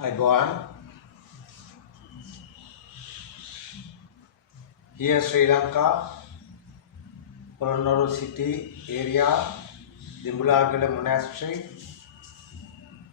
I go on. Here Sri Lanka, Polonnaru city area, Dimbulagala Monastery,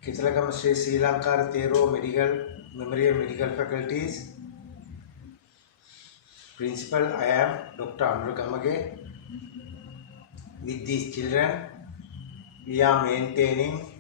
Kithalagam Sri Lanka Thero Medical Memorial Medical Faculties. Principal, I am Dr. Anurugamage. With these children, we are maintaining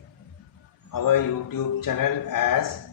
our YouTube channel as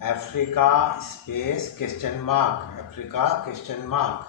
Africa space question mark. Africa question mark.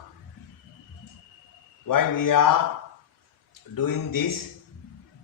Why we are doing this?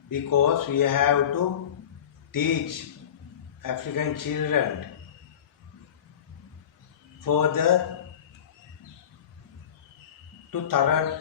Because we have to teach African children further to thorough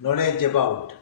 knowledge about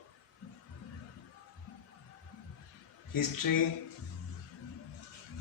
history,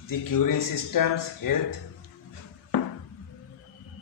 the curing systems, health,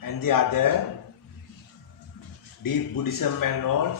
and the other deep Buddhism and all.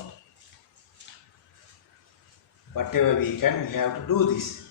Whatever we can, we have to do this.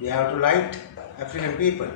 We have to light African people.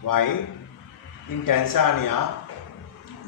Why? In Tanzania,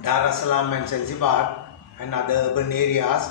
Dar es Salaam and Zanzibar and other urban areas,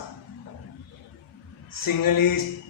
Sinhalese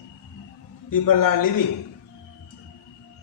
people are living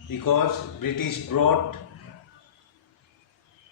because British brought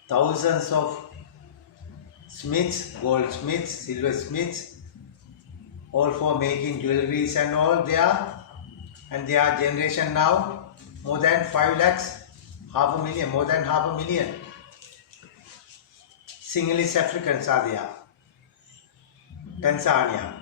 thousands of smiths, goldsmiths, silversmiths, all for making jewelries and all there, and their generation now more than 5 lakhs, half a million, more than half a million Sinhalese Africans are there. Tanzania,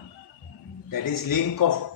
that is link of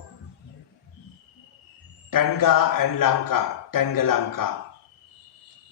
Tanga and Lanka, Tanga-Lanka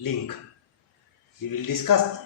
link. We will discuss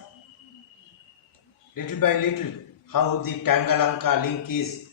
little by little how the Tanga-Lanka link is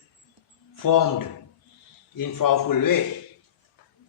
formed in powerful way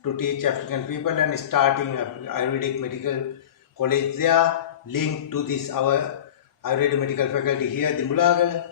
to teach African people, and starting Ayurvedic Medical College there, linked to this our Ayurvedic Medical Faculty here, Dimbulagal,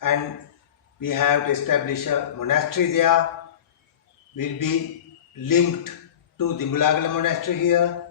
and we have to establish a monastery there, will be linked to Dimbulagala Monastery here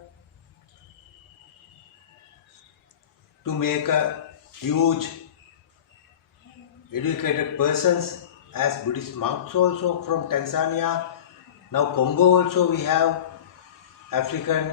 to make a huge educated persons as Buddhist monks also from Tanzania. Now Congo also we have African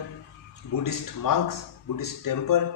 Buddhist monks, Buddhist temple.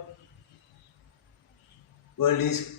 World is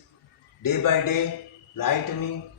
day by day lightening.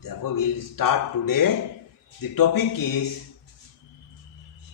Therefore we will start today. The topic is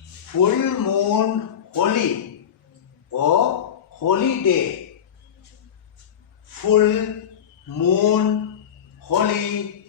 full moon Holi or Holy Day. Full moon Holi,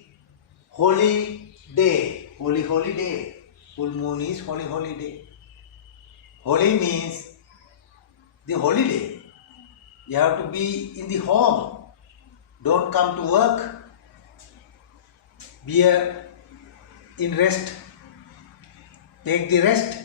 Holy Day. Holy Day. Full moon is Holy Day. Holy means the holiday. You have to be in the home. Don't come to work. Be in rest. Take the rest.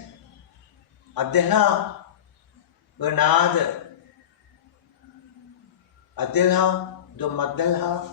Adela Bernard Adela Domadelha.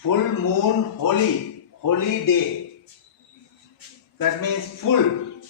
Full moon holy day. That means full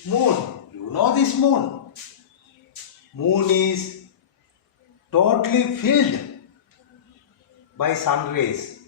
moon. You know this moon. Moon is totally filled by sun rays.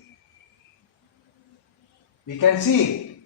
We can see it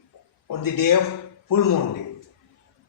on the day of full moon day.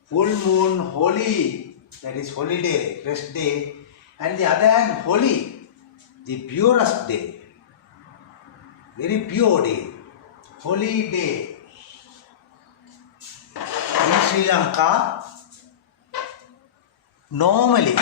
Full moon holy, that is holiday, rest day, and the other hand holy, the purest day, very pure day, holy day. In Sri Lanka, normally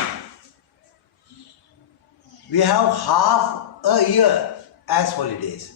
we have half a year as holidays.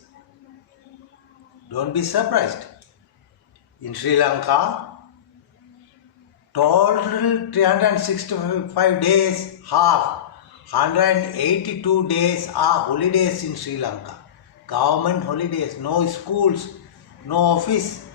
Don't be surprised. In Sri Lanka, total 365 days, half 182 days are holidays in Sri Lanka. Government holidays, no schools, no office,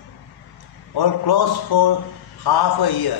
all closed for half a year.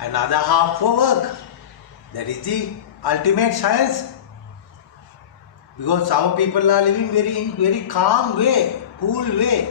Another half for work. That is the ultimate science. Because our people are living in very calm way, cool way.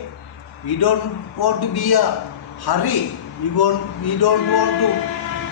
We don't want to be a hurry. We don't want to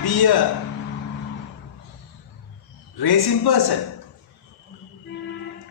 be a racing person.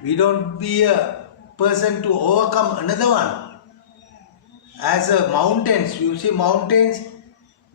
We don't be a person to overcome another one. As a mountains, you see mountains,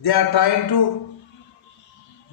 they are trying to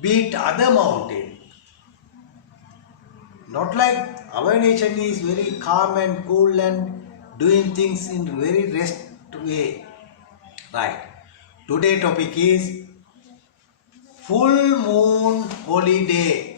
beat other mountain. Not like our nation is very calm and cool and doing things in very rest way. Right. Today topic is full moon holiday.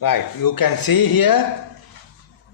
Right, you can see here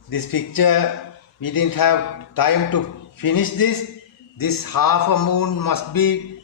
this picture. We didn't have time to finish this. This half a moon must be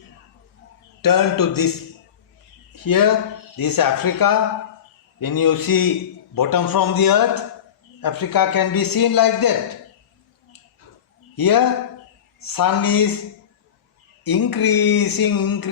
turned to this here. This Africa. When you see bottom from the earth, Africa can be seen like that. Here sun is increasing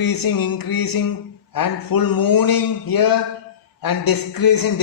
and full mooning here and decreasing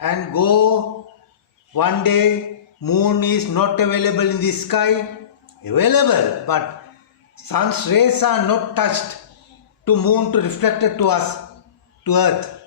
and go one day moon is not available in the sky, available, but sun's rays are not touched to moon to reflected to us, to earth.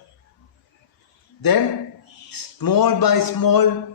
Then small by small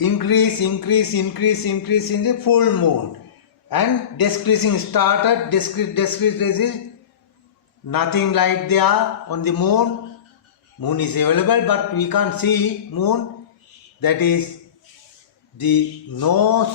increase in the full moon and decreasing started, decrease, nothing like there on the moon. Moon is available but we can't see moon. That is the no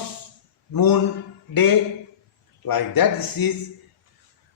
moon day, like that. This is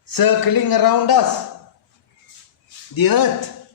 circling around us, the earth,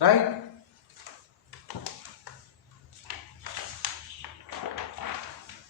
right?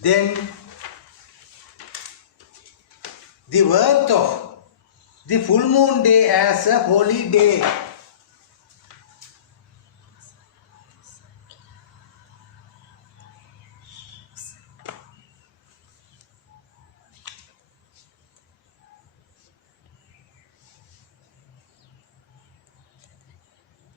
Then the worth of the full moon day as a holy day.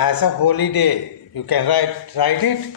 As a holy day, you can write it.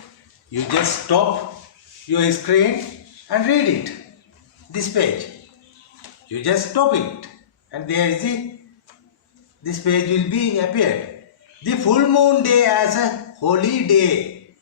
You just stop your screen and read it. This page. You just stop it, and there is this page will be appeared. The full moon day as a holy day.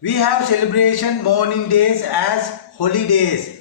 We have celebration morning days as holy days.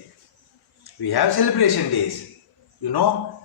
We have celebration days. You know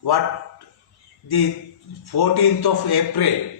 what? The 14th of April.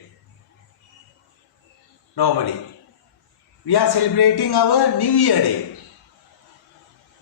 Normally, we are celebrating our New Year Day.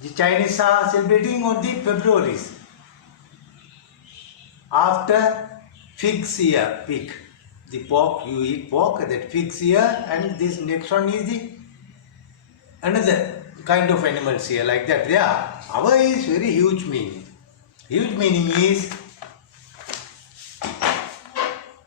The Chinese are celebrating on the February. After fixed year, pig. The pork, you eat pork, that fixed year, and this next one is the another kind of animals here, like that. Yeah, our is very huge meaning. Huge meaning is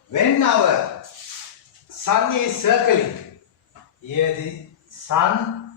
when our sun is circling, here the sun,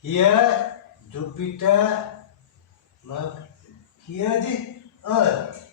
here Jupiter, here the earth,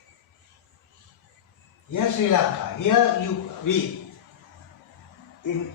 here Sri Lanka, here we in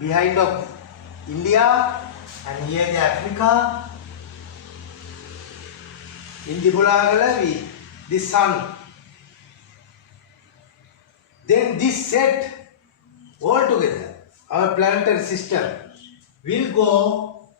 behind of India, and here the Africa, in the Bulagala we, the sun. Then this set all together, our planetary system will go.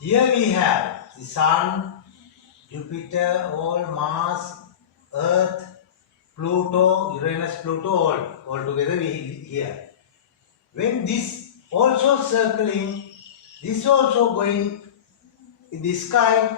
Here we have the sun, Jupiter, all Mars, Earth, Pluto, Uranus, Pluto, all together we here. when this also circling, this also going in the sky,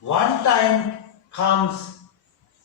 one time comes,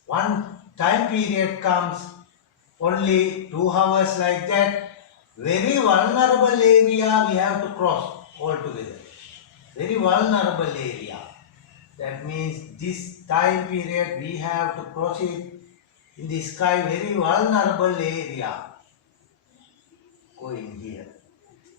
one time period comes, only 2 hours like that, very vulnerable area we have to cross altogether. Very vulnerable area. That means this time period we have to cross it in the sky, very vulnerable area going here.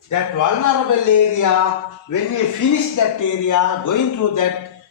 That vulnerable area, when we finish that area, going through that,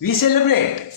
we celebrate.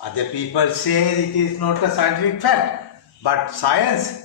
Other people say it is not a scientific fact, but science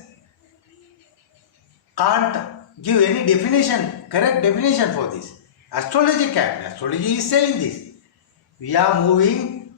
can't give any definition, correct definition for this. Astrology can. Astrology is saying this. We are moving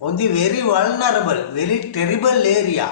on the very vulnerable, very terrible area,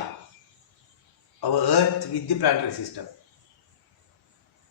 our Earth with the planetary system.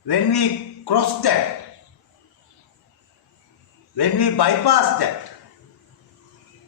When we cross that, when we bypass that,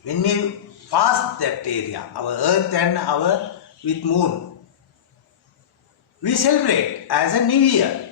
when we pass that area, our Earth and our with Moon, we celebrate as a New Year.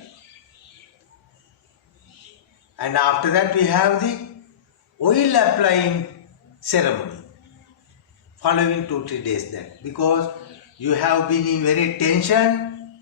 And after that we have the oil applying ceremony following 2-3 days then, because you have been in very tension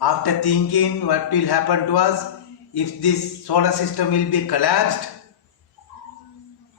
after thinking what will happen to us if this solar system will be collapsed,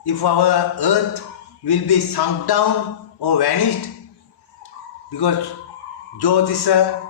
if our Earth will be sunk down or vanished, because Jyotisha,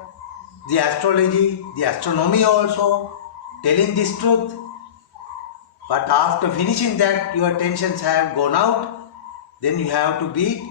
the astrology, the astronomy also telling this truth. But after finishing that, your tensions have gone out, then you have to be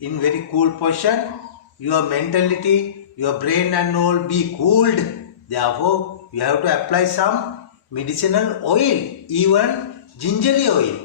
in very cool position, your mentality, your brain and all be cooled. Therefore, you have to apply some medicinal oil, even gingerly oil,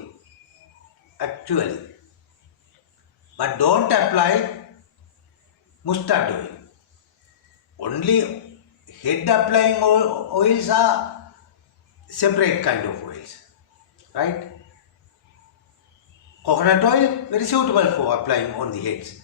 actually. But don't apply mustard oil. Only head applying oils are separate kind of oils. Right? Coconut oil very suitable for applying on the heads.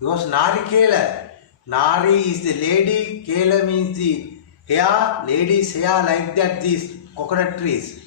Because Nari Kela, Nari is the lady, Kela means the hair, ladies hair like that, these coconut trees.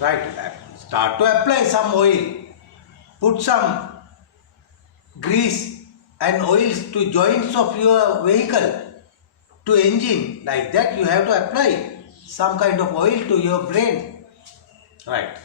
Right? Start to apply some oil. Put some grease and oils to joints of your vehicle, to engine, like that you have to apply some kind of oil to your brain. Right.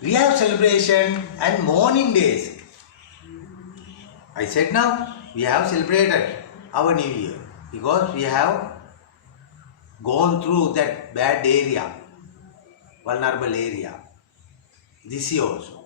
We have celebration and mourning days. I said now, we have celebrated our New Year because we have gone through that bad area, vulnerable area, this year also.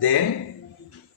Then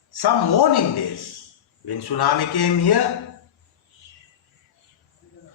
some mourning days. When tsunami came here,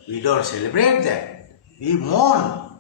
we don't celebrate that. We mourn.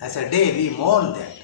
As a day, we mourn that.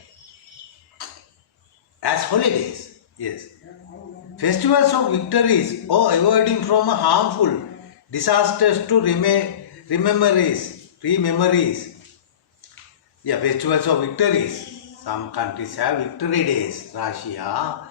As holidays, yes. Festivals of victories or avoiding from harmful disasters to memories. Yeah, festivals of victories. Some countries have victory days. Russia,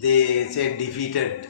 they said defeated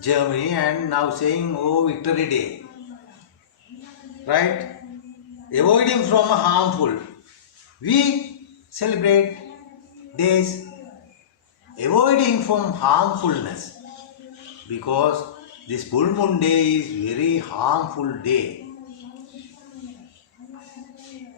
Germany and now saying, oh, victory day. Right? Avoiding from harmful. We celebrate days avoiding from harmfulness, because this full moon day is very harmful day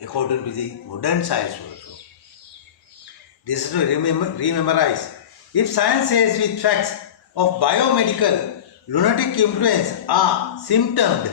according to the modern science also. This is to rememorize. If science says with facts of biomedical lunatic influence are symptomed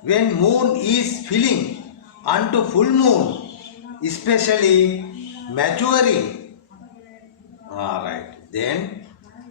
when moon is filling unto full moon, especially maturing. Alright, then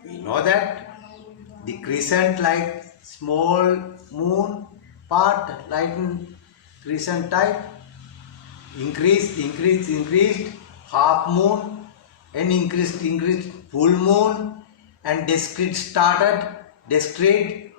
we know that the crescent like small moon part like crescent type, increased, half moon and increased, full moon, and discrete,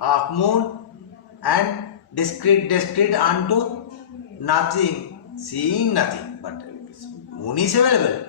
half moon, and discrete unto nothing, seeing nothing, but moon is available.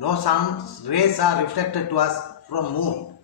No sun rays are reflected to us from moon.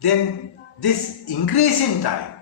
then this increase in time,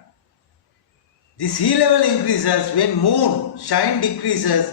the sea level increases. When moon shine decreases,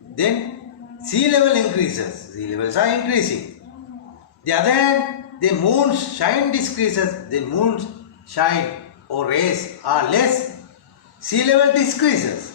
then sea level increases. Sea levels are increasing. The other hand, the moon shine decreases. The moon shine or rays are less. Sea level decreases.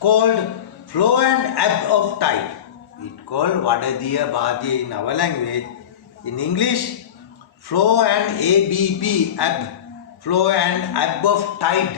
Called flow and ebb of tide. It called Vadadiya Bhadiya in our language. In English, flow and ABB, ebb. Flow and ebb of tide.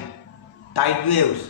Tide waves.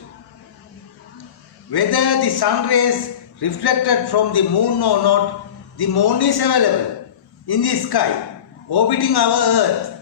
Whether the sun rays reflected from the moon or not, the moon is available in the sky, orbiting our earth.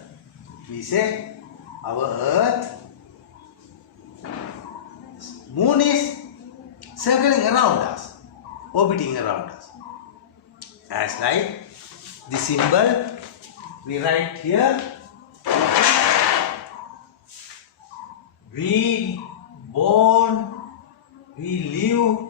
We say our earth, moon is circling around us, orbiting around us. As like the symbol we write here, we born, we live,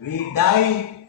we die,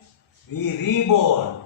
we reborn.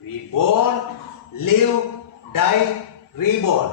We born, live, die, reborn.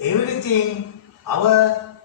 Everything, our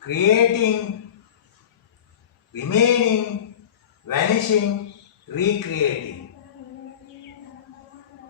creating, remaining, vanishing, recreating.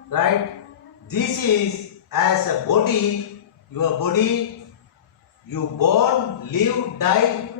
Right? This is as a body, your body, you born, live, die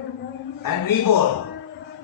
and reborn.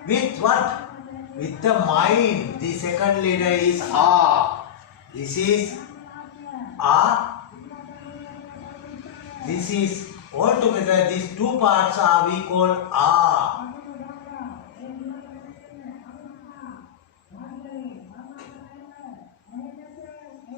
With what? With the mind. The second letter is A. This is A. This is altogether, these two parts are we call A.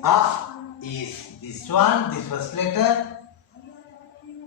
A is this one, this first letter.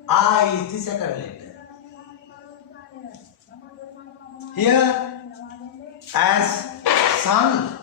A is the second letter. Here, as sun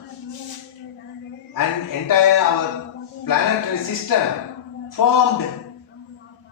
and entire our planetary system formed,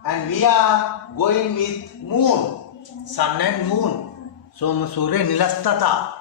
and we are going with moon, sun and moon. Soma Surya Nilastata.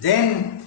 Then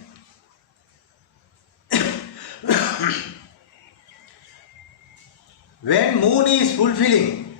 when moon is fulfilling,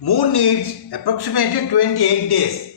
moon needs approximately 28 days.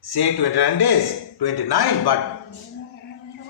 Say 29 days, 29, but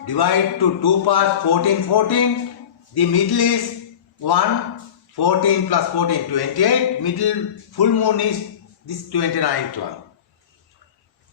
divide to 2 parts, 14, 14. The middle is 1, 14 plus 14, 28. Middle full moon is this 29th one.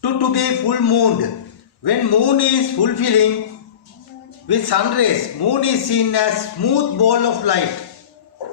To be full moon, when moon is fulfilling with sun rays, moon is seen as smooth ball of light.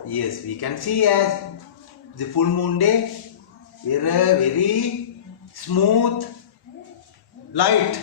Yes, we can see as the full moon day, very smooth light.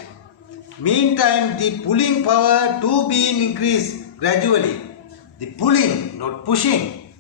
Meantime, the pulling power to be increased gradually. The pulling, not pushing.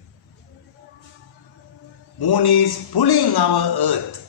Moon is pulling our earth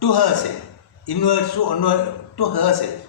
to herself, inwards to onward to herself.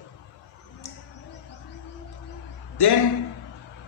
Then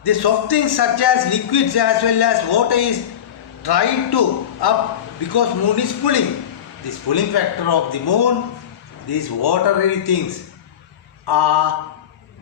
the soft things such as liquids as well as water is tried to up because moon is pulling. This pulling factor of the moon, these watery things are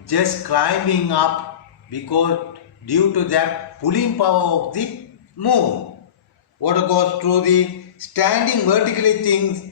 just climbing up because due to that pulling power of the moon. Water goes through the standing vertically things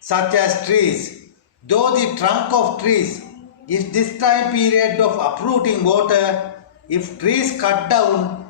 such as trees. Though the trunk of trees is this time period of uprooting water, if trees cut down,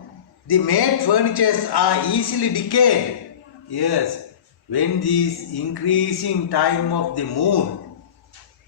the made furnitures are easily decayed. Yes, when this increasing time of the moon,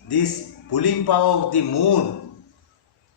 this pulling power of the moon,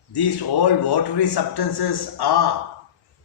these all watery substances are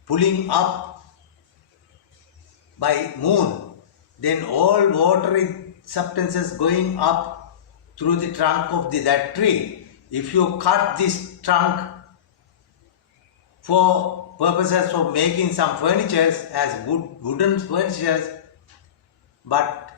pulling up by moon, then all watery substances going up through the trunk of that tree. If you cut this trunk for purposes of making some furnitures as wooden furnitures, but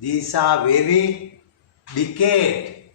these are very decayed,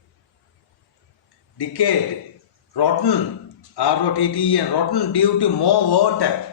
rotten, R-O-T-T, and rotten due to more water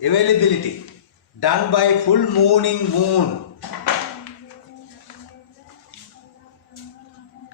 availability. done by full mooning moon.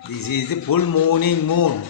This is the full mooning moon.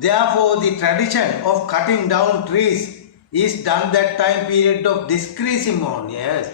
Therefore, the tradition of cutting down trees is done that time period of decreasing moon. Yes,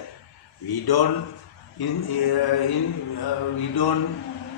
we don't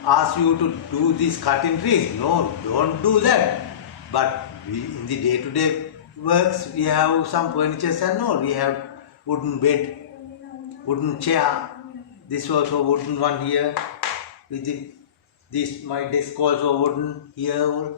ask you to do this cutting trees. No, don't do that. But in the day-to-day works, we have some furniture and all. We have wooden bed, wooden chair. This also wooden one here. This my desk also wooden here.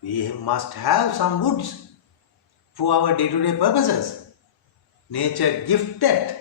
We must have some woods for our day-to-day purposes. Nature gifted.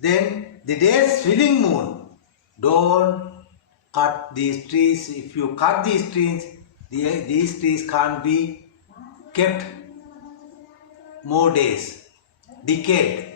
Then the day's filling moon. Don't cut these trees. If you cut these trees can't be kept more days. Decayed,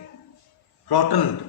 rotten.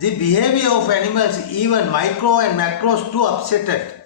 The behavior of animals, even micro and macros too, upsetted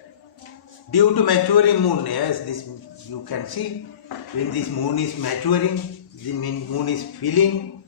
due to maturing moon. Yes, this you can see when this moon is maturing, the moon is filling,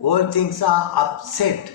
all things are upset,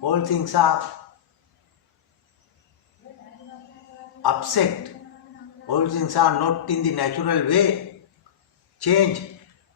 all things are upset, all things are not in the natural way, change.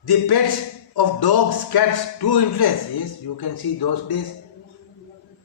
The pets of dogs, cats too influence. Yes, you can see those days,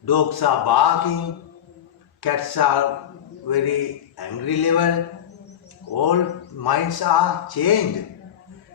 dogs are barking, cats are very angry level, all minds are changed.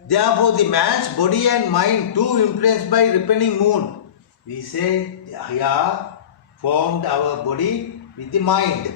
Therefore, the man's body and mind too influenced by ripening moon. We say, yeah, formed our body with the mind,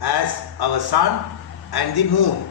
as our sun and the moon.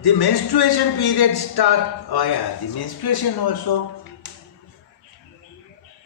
The menstruation period start, the menstruation also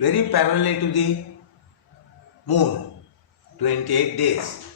very parallel to the moon, 28 days.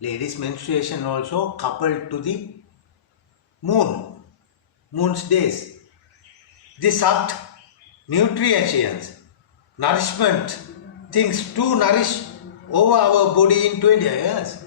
Ladies' menstruation also coupled to the moon's days. The sucked nutrients, nourishment, things to nourish over our body in 20 years.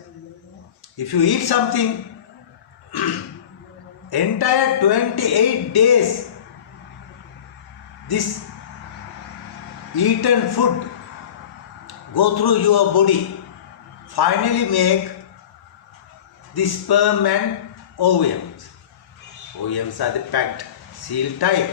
If you eat something, entire 28 days, this eaten food go through your body, finally make the sperm and ovumes. Ovumes are the packed seal type,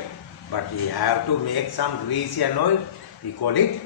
but we have to make some greasy and oil. We call it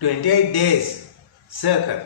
28 days circle.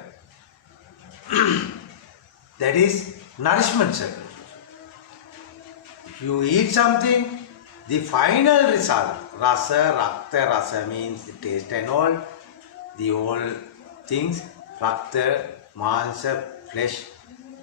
That is nourishment circle. If you eat something, the final result, rasa means the taste and all, the all things, rakta, mansa, flesh,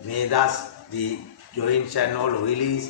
medas, the joints and all oilies,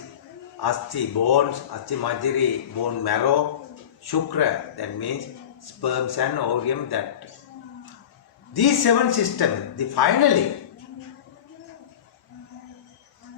asti, bones, asti majiri, bone marrow, shukra, that means sperms and ovum. That these 7 systems, finally,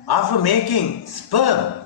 after making sperm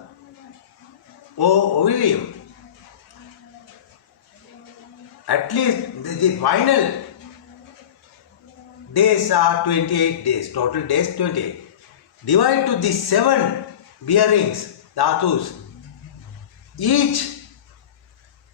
or ovum, at least the final days are 28 days, total days 28. Divide to the 7 bearings, dhatus. Each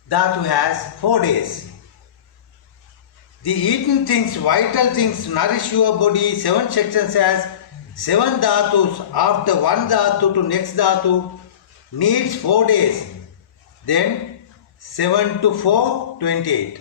dhatu has 4 days. The eaten things, vital things, nourish your body, 7 sections has 7 dhatus. After one dhatu to next dhatu needs 4 days. Then 7 to 4, 28.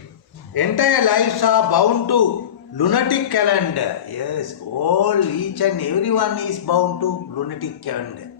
Entire lives are bound to lunatic calendar. Yes, each and everyone is bound to lunatic calendar.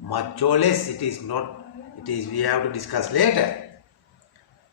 Much or less it is not, we have to discuss later.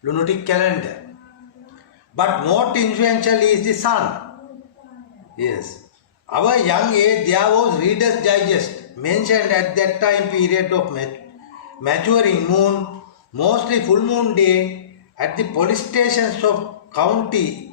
Lunatic calendar. But more influential is the sun. Yes. Our young age, there was Reader's Digest mentioned at that time period of maturing moon, mostly full moon day, at the police stations of county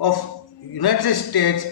of United States,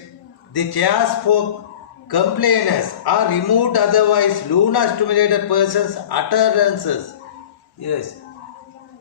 the chairs for complainers are removed, otherwise lunar stimulated persons' utterances. Yes,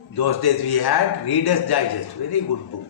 those days we had Reader's Digest, very good book.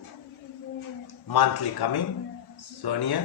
monthly coming. Sonia,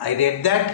I read that.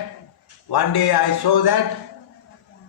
One day I saw that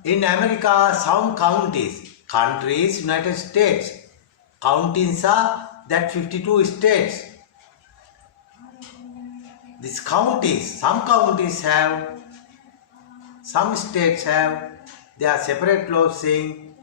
in America, some countries, United States, counties are that 52 states. These counties, some states have their separate laws saying,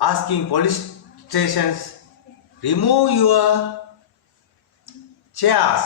asking police stations, remove your chairs,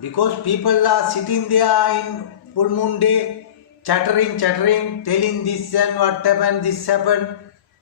because people are sitting there in full moon day, chattering, telling this and what happened, this happened,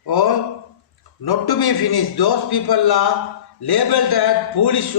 all not to be finished. Those people are labeled as police.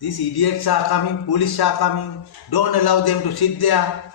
These idiots are coming, police are coming, don't allow them to sit there,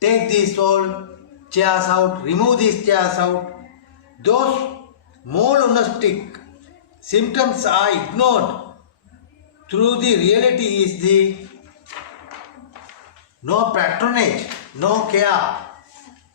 take these all chairs out, remove these chairs out. Those mononistic symptoms are ignored. Through the reality is the no patronage, no care,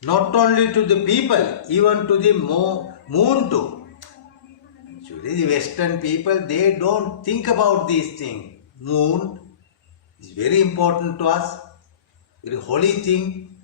not only to the people, even to the moon too. Actually, the Western people, they don't think about these things. Moon is very important to us, very holy thing,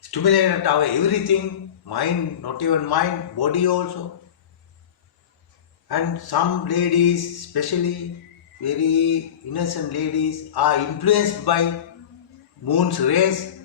stimulated our everything, mind, not even mind, body also. And some ladies, especially very innocent ladies, are influenced by moon's rays.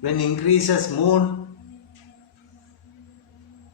When increases moon,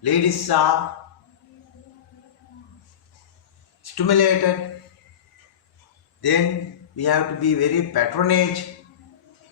ladies are stimulated. Then we have to be very patronage.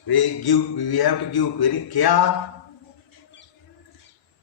We have to give very care.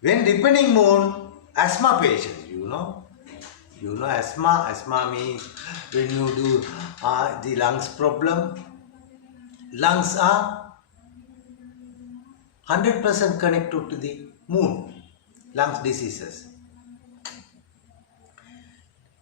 When ripening moon, asthma patients, You know asthma. Asthma means when you do the lungs problem. Lungs are 100% connected to the moon. Lungs diseases.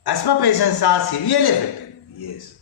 Asthma patients are severely affected. Yes.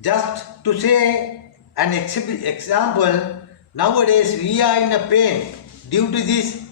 Just to say an example, nowadays we are in a pain due to this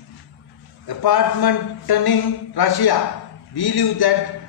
apartment turning Russia. We live that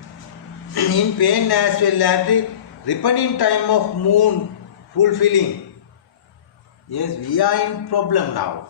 in pain as well as the ripening time of moon fulfilling. Yes, we are in problem now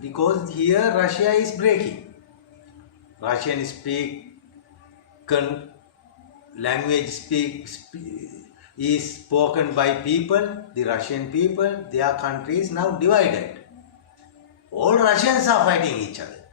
because here Russia is breaking. Russian language is spoken by people, the Russian people. Their country is now divided. All Russians are fighting each other.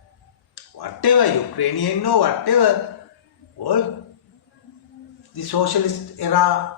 Whatever, Ukrainian, no, whatever. All the socialist era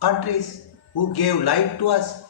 countries who gave life to us,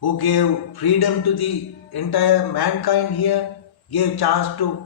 who gave freedom to the entire mankind here, gave chance to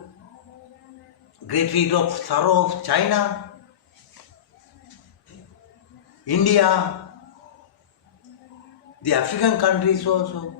get rid of sorrow of China, India, the African countries also.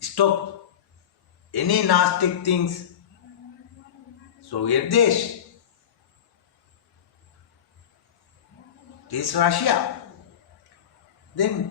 Stop any nasty things. Soviet Desh, this Russia. Then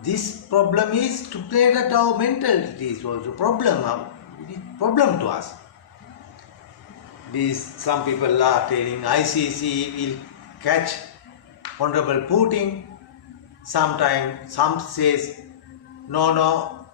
this problem is to play that our mentality is also problem to us. Some people are telling ICC will catch Honorable Putin. Sometimes some says no,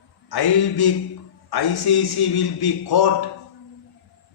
ICC will be caught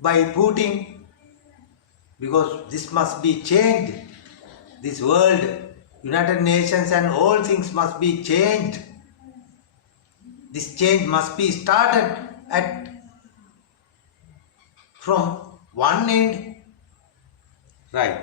by Putin, because this must be changed. This world, United Nations and all things must be changed. This change must be started from one end. Right.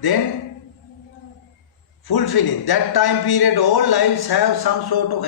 Then fulfilling that time period, all lives have some sort of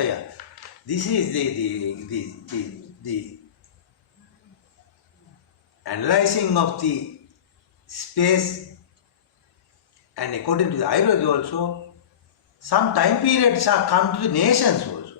This is the analyzing of the space, and according to the ideology also, some time periods are come to the nations also.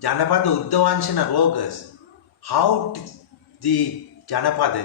Janapada Uddhavanshana rogas, how the Janapada,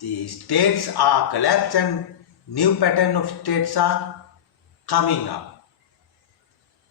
the states are collapsed and new pattern of states are coming up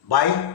by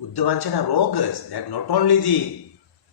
Uddhavanshana rogas, that not only the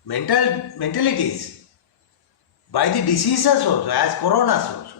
mentalities, by the diseases also, as coronas also.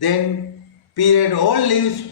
Then period all leaves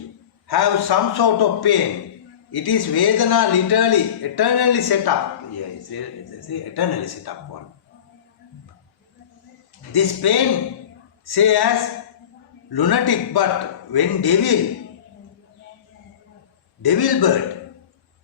have some sort of pain. It is Vedana literally, eternally set up. Yes, it's eternally set up one. This pain say as lunatic, but when devil bird,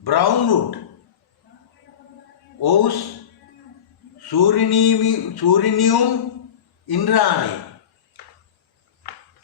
brownwood, ous Surinium indrani,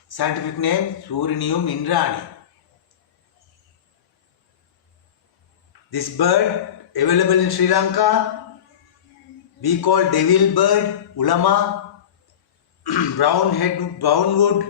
scientific name Surinium indrani. This bird available in Sri Lanka, we call devil bird, ulama, brownwood.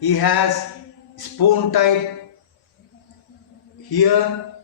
He has spoon type here,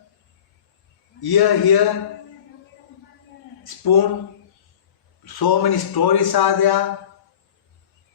spoon. So many stories are there.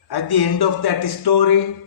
At the end of that story,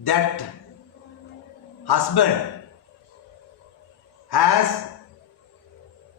that husband has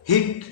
hit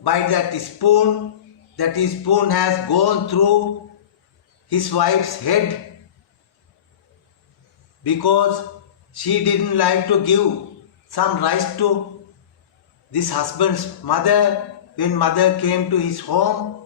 by that spoon. That spoon has gone through his wife's head because she didn't like to give some rice to this husband's mother. When mother came to his home,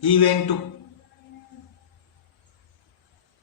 he went to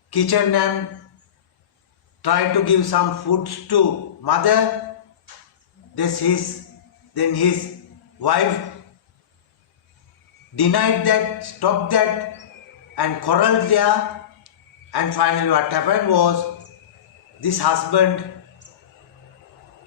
kitchen and tried to give some foods to mother. Then his wife denied that, stopped that, and quarreled there. And finally what happened was, this husband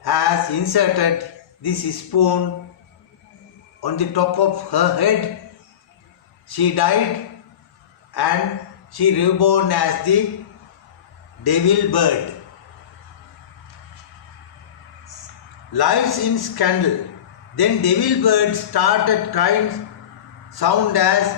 has inserted this spoon on the top of her head. She died and she reborn as the devil bird. Lives in scandal. Then devil bird started kind sound as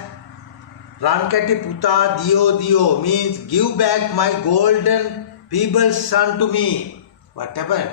Rankati Puta Dio Dio, means give back my golden people's son to me. What happened?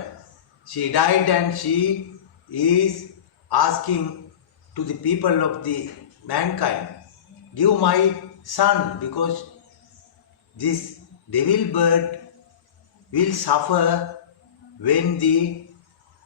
She died and she is asking to the people of the mankind, give my son, because this devil bird will suffer when the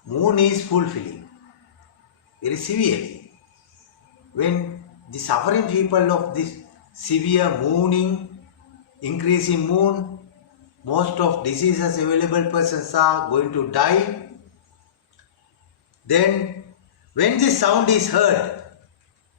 moon is fulfilling very severely. When the suffering people of this severe mooning, increasing moon, most of diseases available persons are going to die. Then when this sound is heard,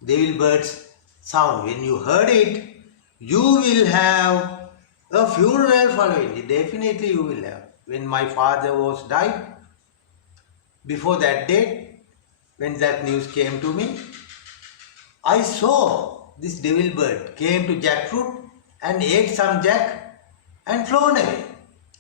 devil bird's sound, when you heard it, you will have a funeral following. Definitely you will have. When my father was died, before that date, when that news came to me, I saw this devil bird came to jackfruit and ate some jack and flown away.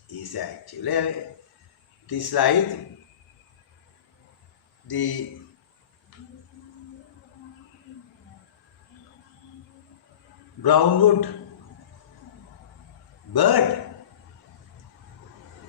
It is like the brownwood bird,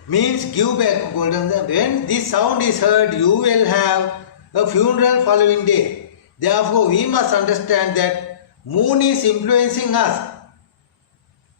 means give back golden. When this sound is heard, you will have a funeral following day. Therefore, we must understand that moon is influencing us.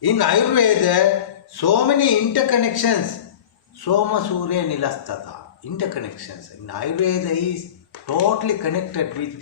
In Ayurveda, so many interconnections. Soma Surya Nilastata. Interconnections. In Ayurveda is totally connected with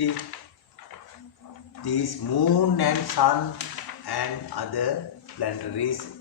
these moon and sun and other planetaries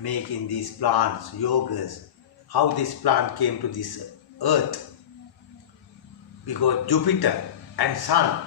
making these plants, yogas. How this plant came to this earth. Because Jupiter and sun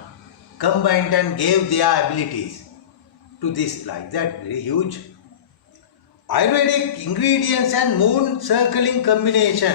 combined and gave their abilities to this, like that, very huge. Ayurvedic ingredients and moon circling combination.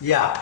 Yeah,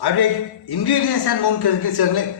Ayurvedic ingredients and moon circling,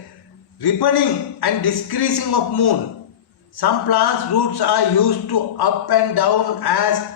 ripening and decreasing of moon. Some plants' roots are used to up and down as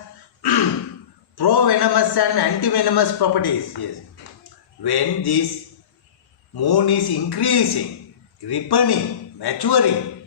pro-venomous and anti-venomous properties. Yes. When this moon is increasing, ripening, maturing.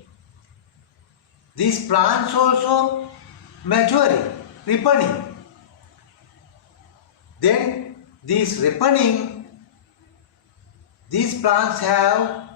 These plants also maturing, ripening. Then this ripening, these plants have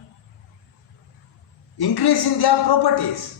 increase in their properties.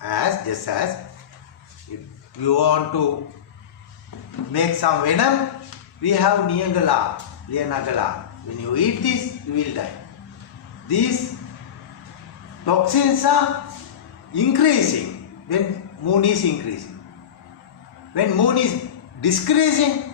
Just as if you want to make some venom, we have Niagala, Lianagala. When you eat this, you will die. These toxins are increasing when moon is increasing. When moon is decreasing,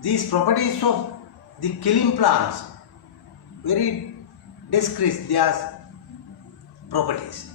these properties of the killing plants very decrease their properties.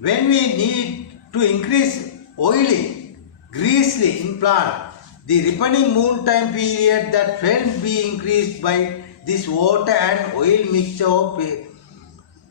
When we need to increase oily, greasy in plant, the ripening moon time period that film be increased by this water and oil mixture of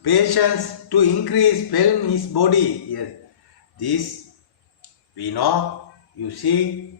patience to increase film his body. Yes. This we know. You see,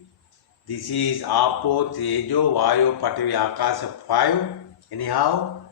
this is Apo, Tejo, Vayu, Patavi, Akasa 5. Anyhow,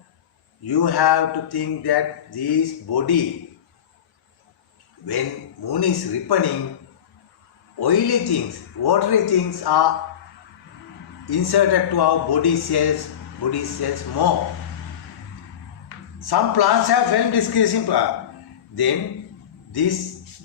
you have to think that this body, when moon is ripening, oily things, watery things are inserted to our body cells more. Some plants have film decreasing plant. Then this,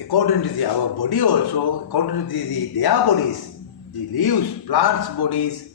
according to our body also, according to their bodies, the leaves, plants' bodies,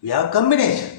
we have combination.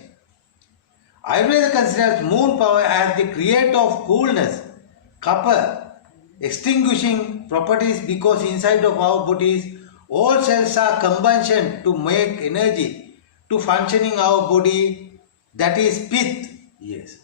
Ayurveda considers moon power as the creator of coolness, copper, extinguishing properties, because inside of our bodies all cells are combustion to make energy to functioning our body, that is pith. Yes.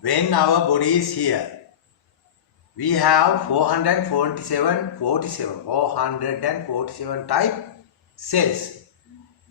When our body is here, we have 447 type cells.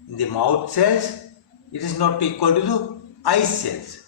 In the mouth cells, it is not equal to the eye cells.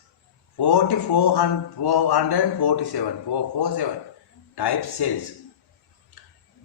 447 type cells.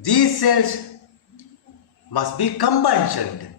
These cells must be combustioned.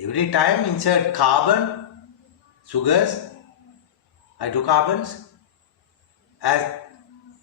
Every time insert carbon, sugars, hydrocarbons as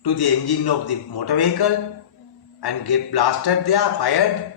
to the engine of the motor vehicle and get blasted there, fired,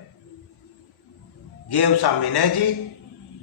gave some energy.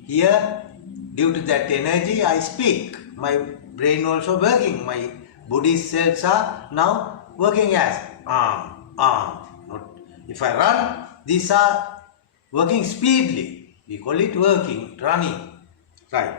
Here, due to that energy, I speak. My brain also working. My body cells are now working as arm. If I run, these are working speedily. We call it working, running. Right.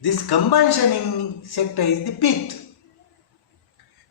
This combustioning sector is the pith.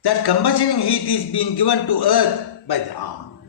That combustioning heat is being given to earth by the arm.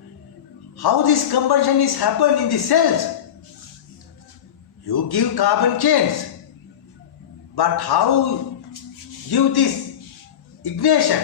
How this combustion is happened in the cells? You give carbon chains, but how give this ignition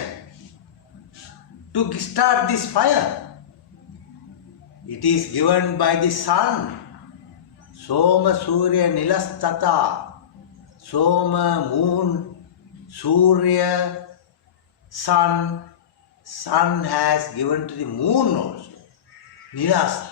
to start this fire? It is given by the sun. Soma, Surya, Nilastata. Soma, moon, Surya, sun. Sun has given to the moon also. Nilasta.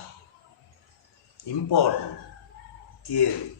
Important theory.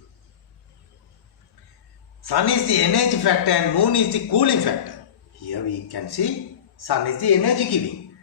Sun is the energy factor and moon is the cooling factor. Here we can see sun is the energy giving.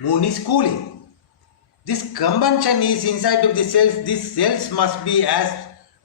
Moon is cooling. This combustion is inside of the cells. These cells must be as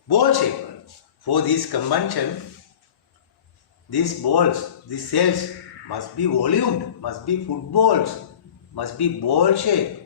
ball shaped. For this combustion, these cells must be volumed, must be footballs, must be ball shaped.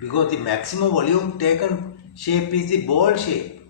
Because the maximum volume taken shape is the ball shape.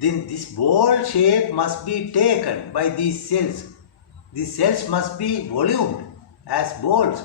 Then this ball shape must be taken by these cells. These cells must be volumed as balls.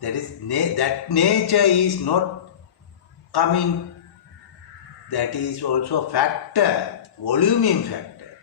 That is, that nature is not coming. That is also a factor, volume factor.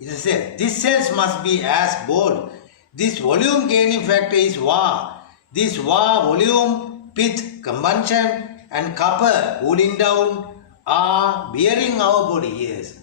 It is said, these cells must be as ball. This volume gaining factor is Va. This Va, volume, pith, combustion, and copper, cooling down, are bearing our body. Yes,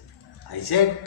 I said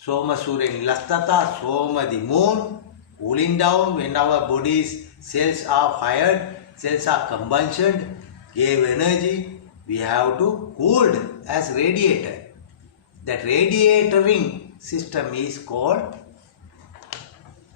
Soma, Surya, Nilastata. Soma, the moon, cooling down when our body's cells are fired, cells are combustioned, gave energy. we have to cooled as radiator. That radiatoring system is called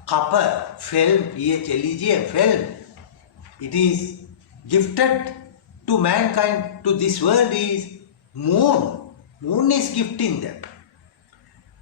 copper film, PHLEGM film. It is gifted to mankind, to this world is moon. Moon is gifting them.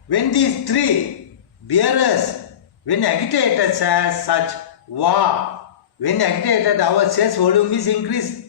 When these three bearers, when agitated as such war, when agitated our cells volume is increased.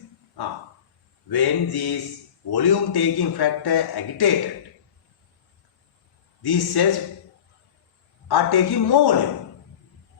When this volume taking factor agitated, these cells are taking more volume.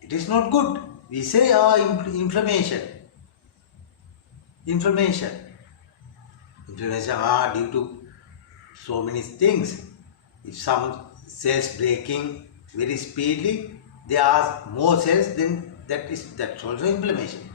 It is not good. We say inflammation. Inflammation are due to so many things. If some cells breaking very speedily, there are more cells, then that's also inflammation.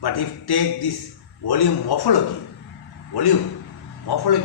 But if take this volume morphology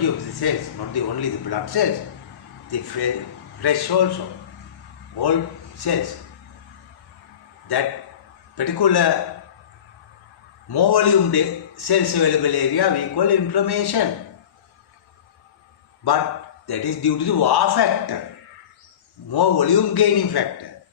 of the cells, not only the blood cells, the flesh also, all cells, that particular more volume cells available area we call inflammation. But that is due to the war factor, more volume gaining factor.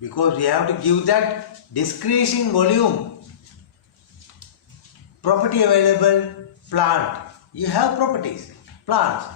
Because we have to give that decreasing volume property available plant. You have properties, plants,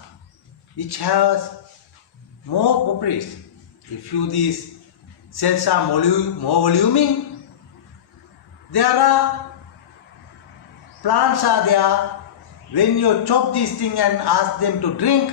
which has more properties. If these cells are more voluming, there are plants are there. When you chop this thing and ask them to drink,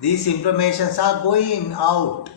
these inflammations are going out.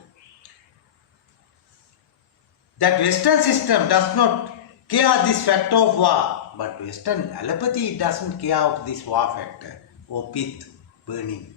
That Western system does not care this factor of war, but Western allopathy doesn't care of this war factor, or pith, burning,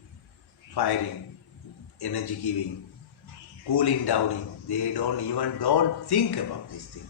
firing, energy giving, cooling, downing. They don't think about this thing.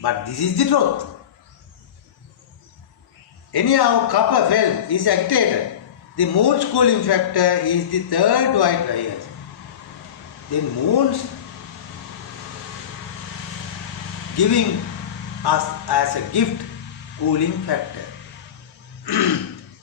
But this is the truth. Anyhow, copper film is agitated. The moon's cooling factor is the third white virus. The moon's giving us as a gift cooling factor.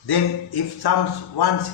Then if someone's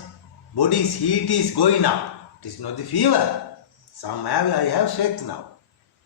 body's heat is going up, it is not the fever. I have sweat now,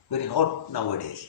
very hot nowadays.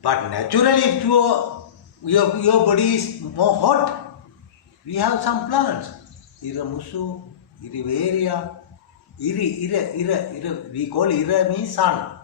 But naturally, if your body is more hot, we have some plants. Iramusu, Irivaria, we call Ira means sun.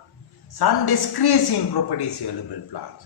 Sun decreasing properties available plants.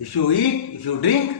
If you eat, if you drink,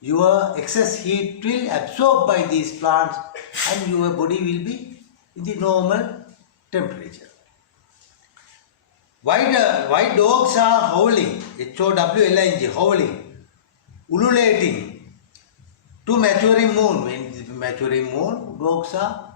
your excess heat will absorb by these plants and your body will be in the normal temperature. Why dogs are howling, Howling, howling, ululating to maturing moon. When the maturing moon, dogs are,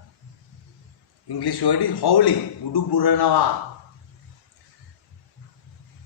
English word is howling, Udu Puranava.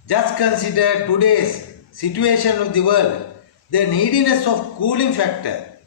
Just consider today's situation of the world, the neediness of cooling factor,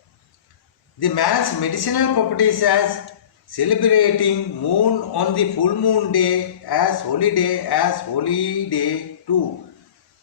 the man's medicinal properties as celebrating moon on the full moon day as holy day too.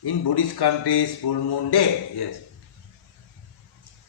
In Buddhist countries, full moon day, yes.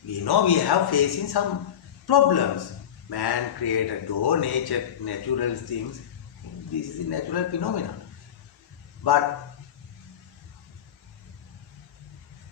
We know we have facing some problems. Man created natural things. This is a natural phenomenon. But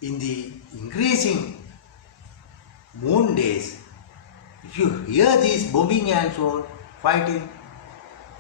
in the increasing moon days, if you hear these bombing and so on, fighting,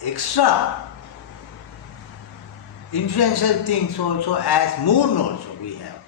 extra influential things also as moon also we have.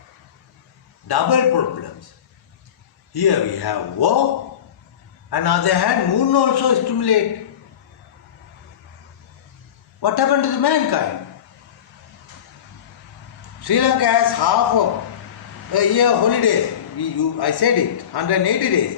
Double problems. Here we have war, and on the other hand moon also stimulate. What happened to the mankind? Sri Lanka has half of a year holidays. I said it, 180 days.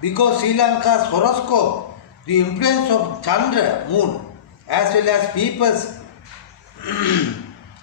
Because Sri Lanka's horoscope, the influence of Chandra, moon, as well as people's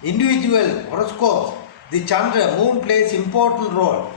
individual horoscopes, the Chandra, moon plays important role.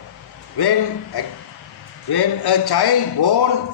When a child born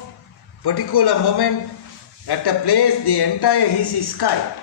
particular moment at a place, the entire his sky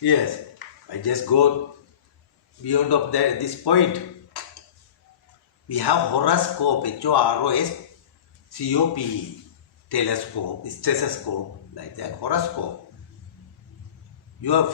Yes, I just go beyond of this point. We have horoscope, HOROSCOPE, telescope, stethoscope, like that, horoscope. Your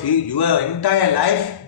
entire life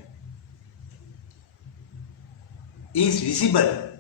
is visible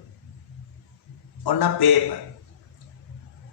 on a paper.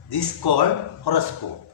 This is called horoscope.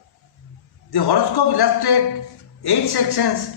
The horoscope illustrates 8 sections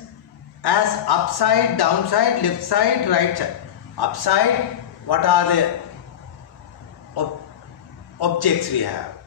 as upside, downside, left side, right side. Upside, what are the objects we have?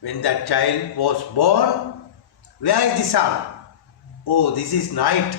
When that child was born, where is the sun? Oh, this is night.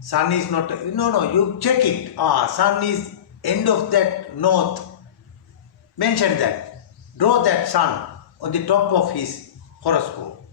Sun is not, no, you check it. Sun is end of that north. Mention that. Draw that sun on the top of his horoscope.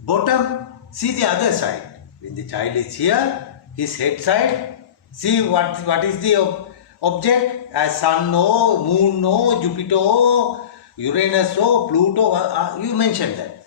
Bottom, see the other side. When the child is here, his head side, see what is the object? As sun, no, moon, no, Jupiter, Uranus, Pluto, you mention that.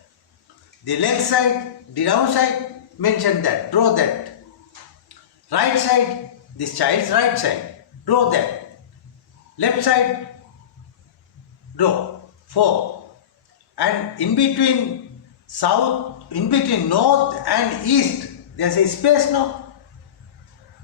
The left side, the down side, mention that, draw that. Right side, this child's right side, draw that. Left side, draw, 4. And in between north and east, there's a space now.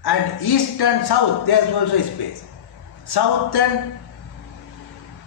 And east and south, there's also a space. South and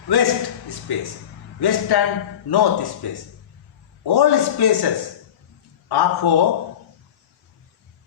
west space. West and north space. All spaces are for,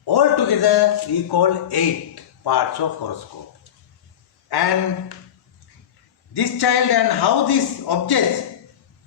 all together we call 8 parts of horoscope. And this child and how these objects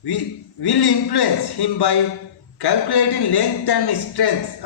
will influence him by calculating length and strength.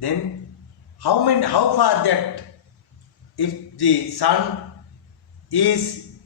Then how far that, if the sun is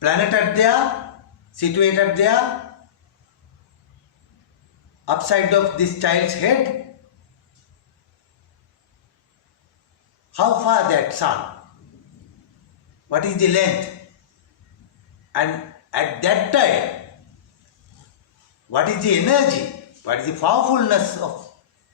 planeted there, situated there, upside of this child's head, how far that sun, what is the length, and at that time, what is the energy, what is the powerfulness of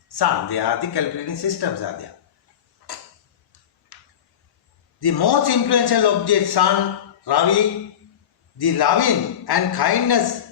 sun. They are the calculating systems are there. The most influential object, sun, Ravi, the loving and kindness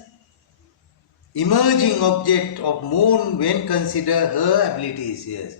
emerging object of moon when consider her abilities. Yes.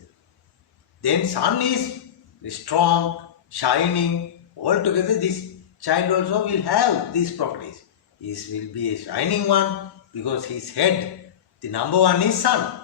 Then sun is strong, shining. Altogether this child also will have these properties. He will be a shining one because his head, the number 1 is sun.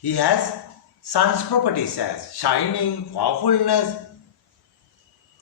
He has sun's properties as shining, powerfulness,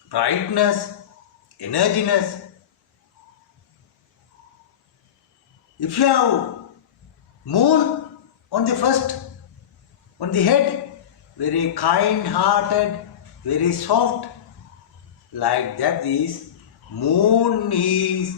brightness, energiness. If you have moon on the head, very kind-hearted, very soft, like that, this moon is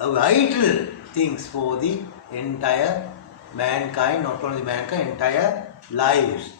a vital thing for the entire mankind, not only mankind, entire lives.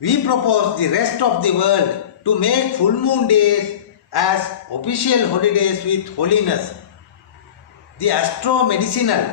We propose the rest of the world to make full moon days as official holidays with holiness. The astro-medicinal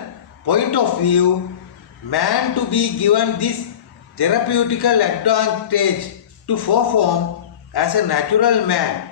point of view, man to be given this therapeutical advantage to perform as a natural man.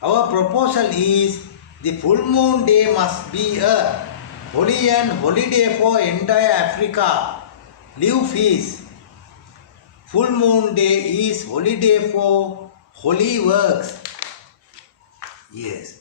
Our proposal is the full moon day must be a holy and holiday for entire Africa. Live feast. Full moon day is holiday for holy works. Yes.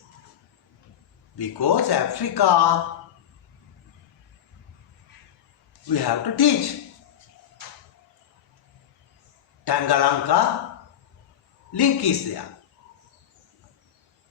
Because Africa, we have to teach. Tangalanka link is there.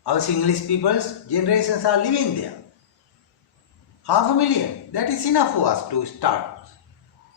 Our Sinhalese people's generations are living there. 500,000. That is enough for us to start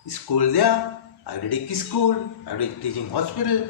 school there, Ayurvedic school, Ayurvedic teaching hospital,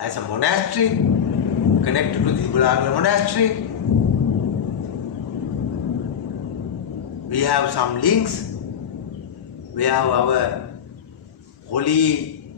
as a monastery, connected to the Bulangra monastery. We have some links. We have our holy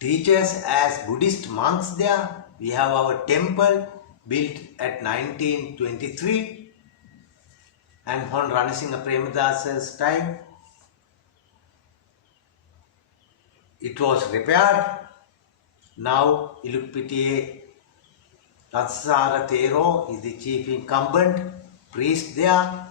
teachers as Buddhist monks there. We have our temple built at 1923. and on Ranasinga Premadasa's time, it was repaired. Now Ilukpitiye Ratsara Thero is the chief incumbent priest there.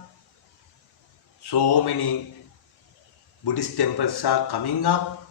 So many Buddhist temples are coming up,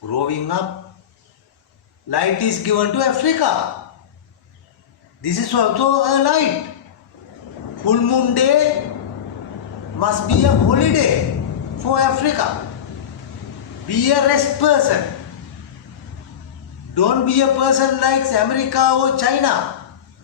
growing up. Light is given to Africa. This is also a light. Full moon day must be a holiday for Africa. Be a rest person. Don't be a person like America or China.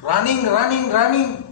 Running.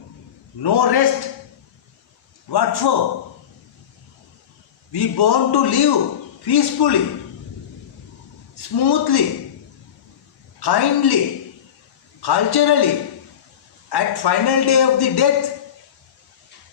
No rest. What for? We born to live peacefully, smoothly, kindly, culturally. At final day of the death,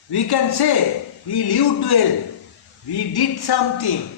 we can say we lived well. We did something.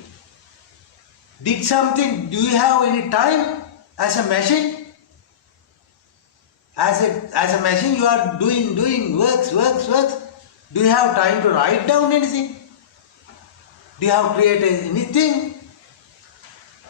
Do you have any time as a machine? As a machine you are doing works. Do you have time to write down anything? Do you have created anything?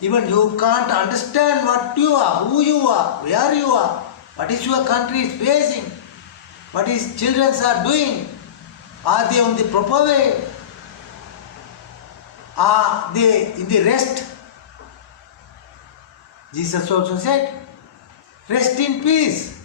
Even you can't understand what you are, who you are, where you are, what is your country is facing, what is children are doing. Are they on the proper way? Are they in the rest? Jesus also said, rest in peace.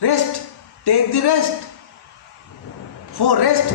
Rest, take the rest. For rest,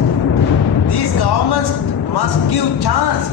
these governments must give chance,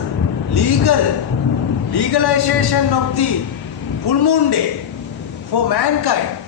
legalization of the full moon day for mankind,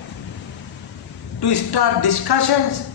to start discussions,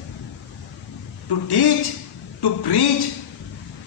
to teach, to preach,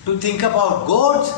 to think about gods.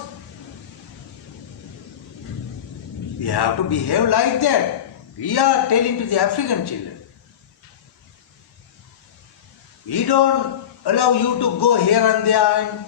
We have to behave like that. We are telling to the African children. We don't allow you to go here and there, and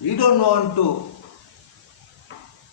we don't want to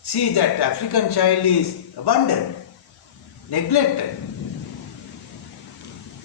see that African child is abandoned, neglected.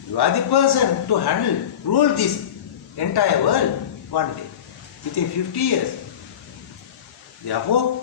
You are the person to rule this entire world one day, within 50 years. Therefore,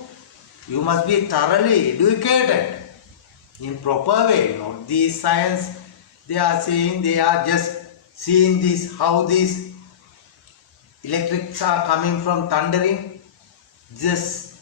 you must be thoroughly educated in proper way. Not these science they are saying, they are just seeing this, how these electrics are coming from thundering. Just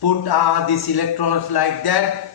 put these electrons like that.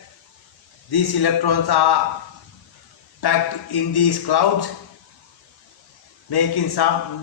These electrons are packed in these clouds, making some,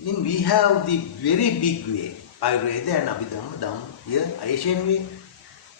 we have the very big way. Ayurveda and Abhidhamma, here, Asian way.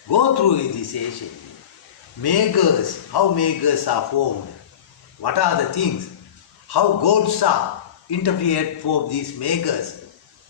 Go through this Asian way. Megas, how megas are formed. What are the things? How gods are interfered for these megas,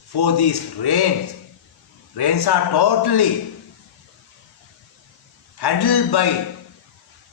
for these rains. Rains are totally handled by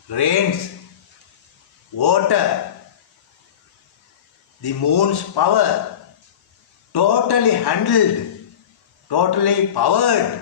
rains, water, the moon's power, totally handled, totally powered,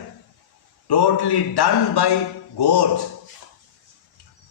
totally done by gods.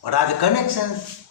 What are the connections?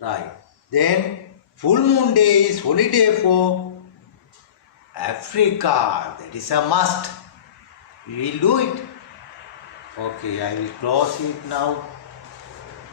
Right. Then full moon day is holiday for Africa. That is a must. We will do it. Okay, I will close it now.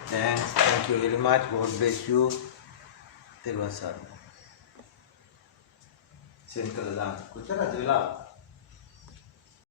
Thanks. Thank you very much. God bless you. There was a Senkala.